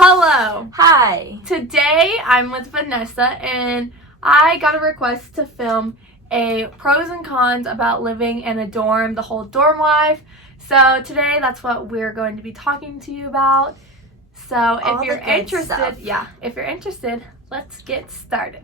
Hello! Hi! Today I'm with Vanessa and I got a request to film a pros and cons about living in a dorm, the whole dorm life. So today that's what we're going to be talking to you about. So if you're interested, if you're interested, let's get started.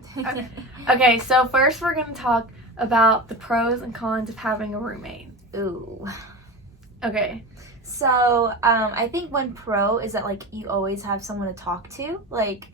Okay, so first we're going to talk about the pros and cons of having a roommate. Ooh. Okay. So, I think one pro is that, like, you always have someone to talk to. Like,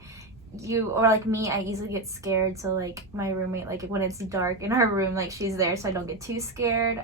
like me, I easily get scared. So, like, my roommate, like, when it's dark in her room, like, she's there so I don't get too scared.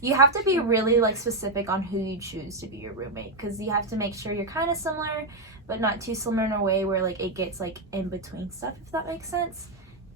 You have to be really, like, specific on who you choose to be your roommate. Because you have to make sure you're kind of similar, but not too similar in a way where, like, it gets, like, in between stuff, if that makes sense.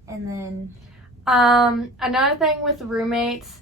And then... another thing with roommates,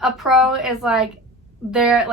a pro is, like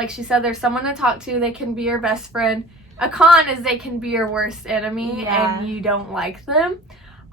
she said, there's someone to talk to. They can be your best friend. A con is they can be your worst enemy and you don't like them.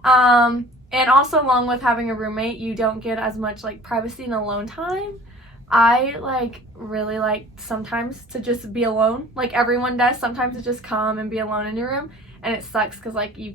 And also, along with having a roommate, you don't get as much, like, privacy and alone time. I, like, really like sometimes to just be alone. Like, everyone does sometimes to just come and be alone in your room. And it sucks because, like, you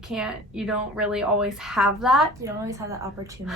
don't really always have that. You don't always have that opportunity.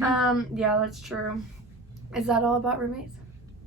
Yeah, that's true. Is that all about roommates?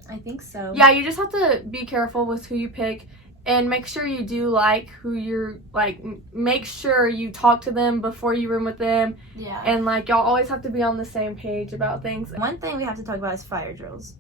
I think so. Yeah, you just have to be careful with who you pick and make sure you do like who you're, like, make sure you talk to them before you room with them. Yeah. And, like, y'all always have to be on the same page about things. One thing we have to talk about is fire drills.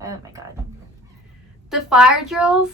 Oh my god. The fire drills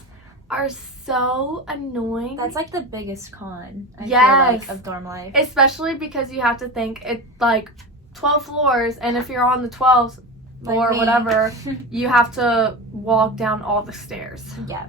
are so annoying. That's, like, the biggest con, I feel like, of dorm life. Especially because you have to think it's, like, 12 floors, and if you're on the 12th or whatever, you have to walk down all the stairs. Yeah.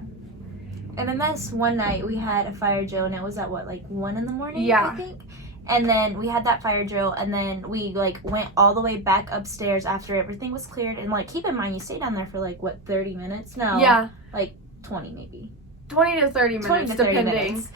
And then this one night, we had a fire drill, and it was at, 1 in the morning, yeah. I think? And then we had that fire drill, and then we, like, went all the way back upstairs after everything was cleared. And, like, keep in mind, you stay down there for, like, 30 minutes? No. Yeah. Like, 20 maybe. 20 to 30 minutes, 20 to 30 depending. Minutes.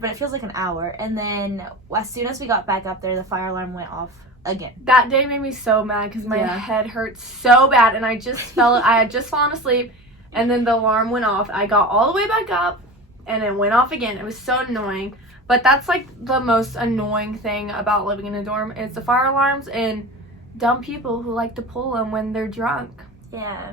But it feels like an hour. And then as soon as we got back up there, the fire alarm went off again. That day made me so mad because my head hurt so bad, and I had just fallen asleep, and then the alarm went off. I got all the way back up, and it went off again. It was so annoying. But that's, like, the most annoying thing about living in a dorm is the fire alarms and dumb people who like to pull them when they're drunk. Yeah,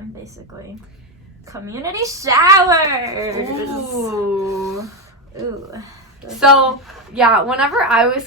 basically. Community showers! Ooh. So, yeah, whenever I was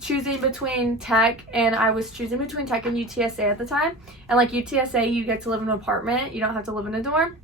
choosing between tech, and I was choosing between tech and UTSA at the time, and, like, UTSA, you get to live in an apartment, you don't have to live in a dorm,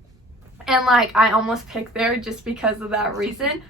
and, like, I almost picked there just because of that reason,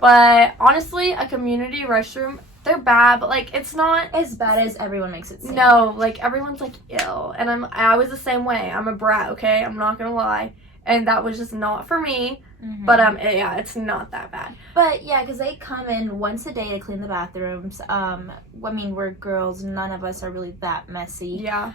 but honestly, a community restroom, they're bad, but, like, it's not as bad as everyone makes it seem. No, like, everyone's, like, ill, and I was the same way. I'm a brat, okay? I'm not gonna lie, and that was just not for me. Mm-hmm. But, yeah, it's not that bad. But, yeah, because they come in once a day to clean the bathrooms. I mean, we're girls. None of us are really that messy. Yeah.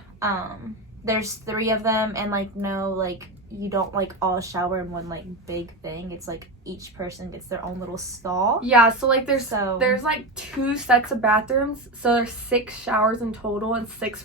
There's 3 of them, and, like, no, like, you don't, like, all shower in one, like, big thing. It's, like, each person gets their own little stall. Yeah, so, like, there's like, 2 sets of bathrooms. So, there's 6 showers in total and 6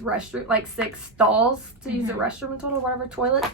stalls to use a restroom in total, whatever, toilets.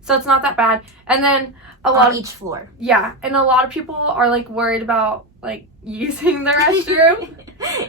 So it's not that bad. And then on each floor. Yeah, and a lot of people are, like, worried about, like, using the restroom.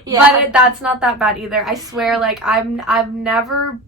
Yeah. But that's not that bad either. I swear, like, I've never,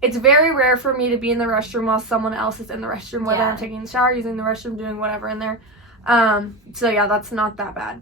it's very rare for me to be in the restroom while someone else is in the restroom, whether I'm taking a shower, using the restroom, doing whatever in there. So yeah, that's not that bad.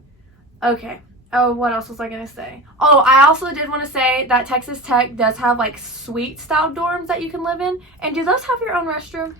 Okay. Oh, what else was I going to say? Oh, I also did want to say that Texas Tech does have, like, suite-style dorms that you can live in. And do those have your own restroom?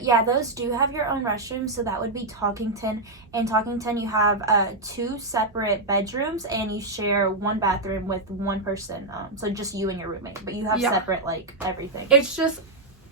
Yeah, those do have your own restroom. So that would be Talkington. In Talkington, you have 2 separate bedrooms, and you share 1 bathroom with 1 person. So just you and your roommate. But you have separate, like, everything. It's just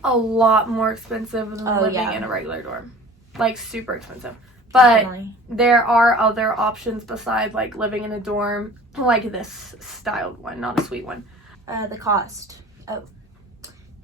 a lot more expensive than living in a regular dorm. Like, super expensive. But definitely. There are other options besides, like, living in a dorm, like this styled one, not a suite one. The cost. Oh.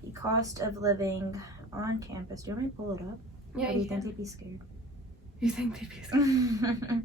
The cost of living on campus. Do you want me to pull it up? Yeah, or do you think they'd be scared? You think they'd be scared?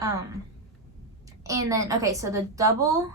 And then, okay, so the double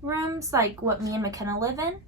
rooms, like what me and McKenna live in,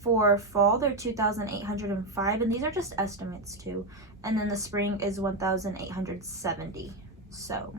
For fall, they're 2,805, and these are just estimates too. And then the spring is 1,870. So.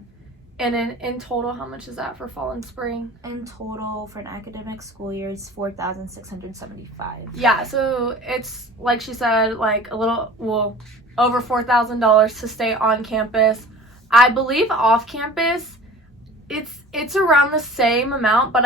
And in total, how much is that for fall and spring? In total, for an academic school year, it's 4,675. Yeah, so it's, like she said, like a little, well, over $4,000 to stay on campus. I believe off campus, it's around the same amount, but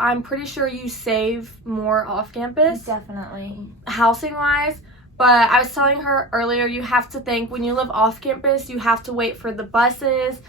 I'm pretty sure you save more off campus. Definitely. Housing-wise. But I was telling her earlier, you have to think, when you live off campus, you have to wait for the buses.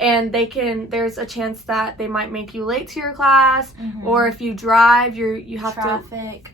And there's a chance that they might make you late to your class, or if you drive, you have traffic.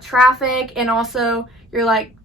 Traffic, and also you're like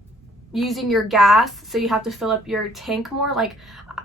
using your gas, so you have to fill up your tank more. Like,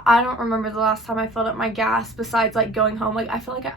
I don't remember the last time I filled up my gas besides like going home. Like, I feel like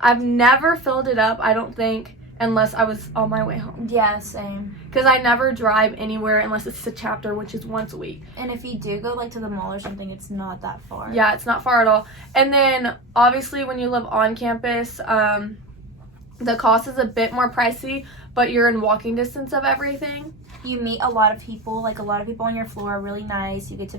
I've never filled it up, I don't think, unless I was on my way home. Yeah, same. Because I never drive anywhere unless it's a chapter, which is once a week. And if you do go like to the mall or something, it's not that far. Yeah, it's not far at all. And then obviously when you live on campus, the cost is a bit more pricey, but you're in walking distance of everything. You meet a lot of people. Like, a lot of people on your floor are really nice. You get to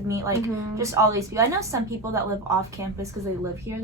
meet like just all these people. I know some people that live off campus because they live here.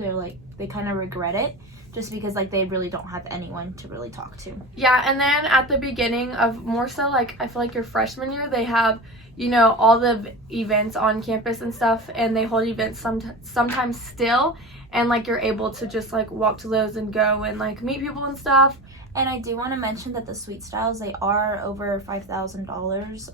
They kind of regret it. Just because, like, they really don't have anyone to really talk to. Yeah, and then at the beginning of more so, like, I feel like your freshman year, they have, you know, all the events on campus and stuff, and they hold events sometimes still, and, like, you're able to just, like, walk to those and go and, like, meet people and stuff. And I do want to mention that the Suite Styles, they are over $5,000.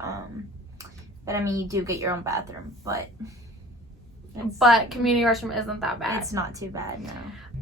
But, I mean, you do get your own bathroom, but community restroom isn't that bad. It's not too bad, no.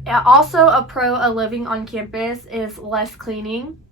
Yeah, also, a pro of living on campus is less cleaning.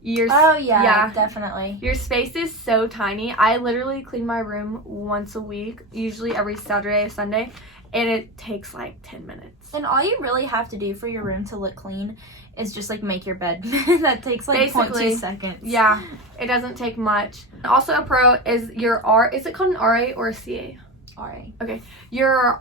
Yeah, definitely. Your space is so tiny. I literally clean my room once a week, usually every Saturday or Sunday, and it takes like 10 minutes. And all you really have to do for your room to look clean is just like make your bed. That takes like 0.2 seconds. Yeah, it doesn't take much. Also, a pro is is it called an RA or a CA? RA. Okay. Your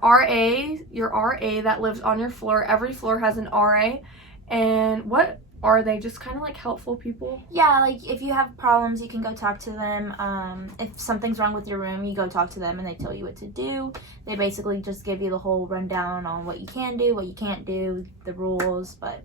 RA that lives on your floor, every floor has an RA. And what are they? Just kind of like helpful people? Yeah, like if you have problems, you can go talk to them. If something's wrong with your room, you go talk to them and they tell you what to do. They basically just give you the whole rundown on what you can do, what you can't do, the rules, but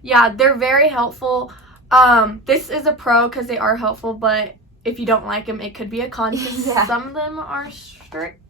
yeah, they're very helpful. This is a pro because they are helpful, but if you don't like them, it could be a con because some of them are strict.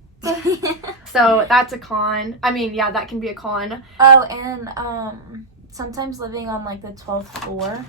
So that's a con. I mean, yeah, that can be a con. Oh, and sometimes living on like the 12th floor,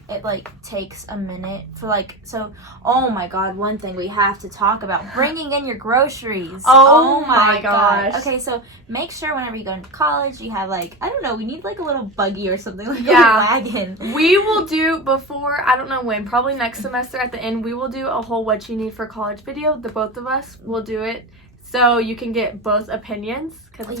it like takes a minute for like, so oh my god, one thing we have to talk about, bringing in your groceries. Oh my gosh. Okay, so make sure whenever you go into college you have like, I don't know, we need like a little buggy or something, like a wagon. We will do before, I don't know when, probably next semester at the end, we will do a whole what you need for college video. The both of us will do it. So you can get both opinions because it's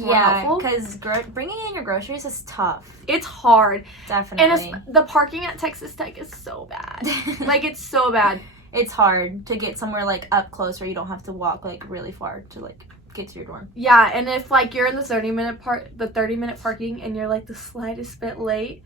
more helpful. Yeah, because bringing in your groceries is tough. It's hard. Definitely. And the parking at Texas Tech is so bad. Like, it's so bad. It's hard to get somewhere, like, up close where you don't have to walk, like, really far to, like, get to your dorm. Yeah, and if, like, you're in the 30-minute parking and you're, like, the slightest bit late,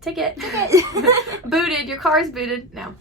ticket. Booted. Your car is booted. No.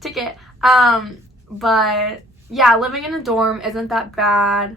Ticket. But yeah, living in a dorm isn't that bad.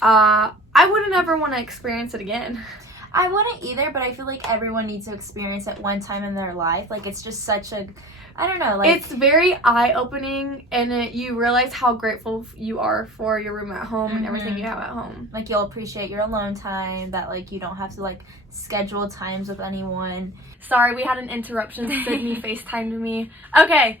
I wouldn't ever want to experience it again. I wouldn't either, but I feel like everyone needs to experience it one time in their life. Like, it's just such a, I don't know, like, it's very eye-opening, and you realize how grateful you are for your room at home and everything you have at home. Like, you'll appreciate your alone time, that, like, you don't have to, like, schedule times with anyone. Sorry, we had an interruption. Sydney FaceTimed me. Okay,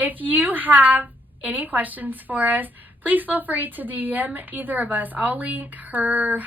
if you have any questions for us, please feel free to DM either of us. I'll link her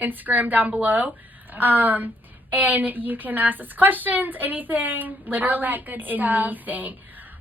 Instagram down below. And you can ask us questions, anything, literally all that good stuff. Anything.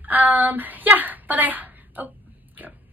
Yeah, but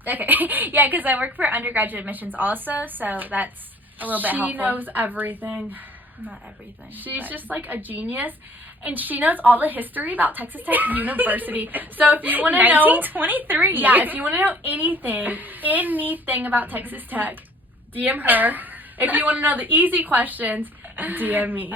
okay. Yeah, because I work for undergraduate admissions also, so that's a little bit helpful. She knows everything. Not everything. She's just like a genius, and she knows all the history about Texas Tech University. So if you want to know 1923. Yeah, if you want to know anything about Texas Tech, DM her. If you want to know the easy questions, DM me.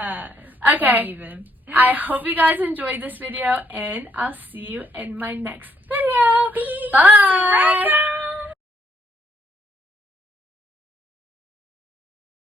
Okay. I hope you guys enjoyed this video, and I'll see you in my next video. Peace. Bye.